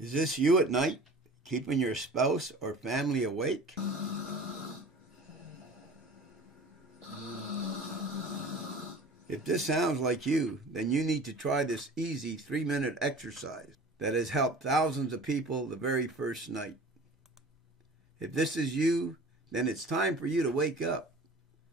Is this you at night, keeping your spouse or family awake? If this sounds like you, then you need to try this easy 3-minute exercise that has helped thousands of people the very first night. If this is you, then it's time for you to wake up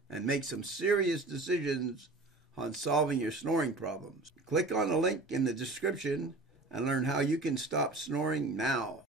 and make some serious decisions on solving your snoring problems. Click on the link in the description and learn how you can stop snoring now.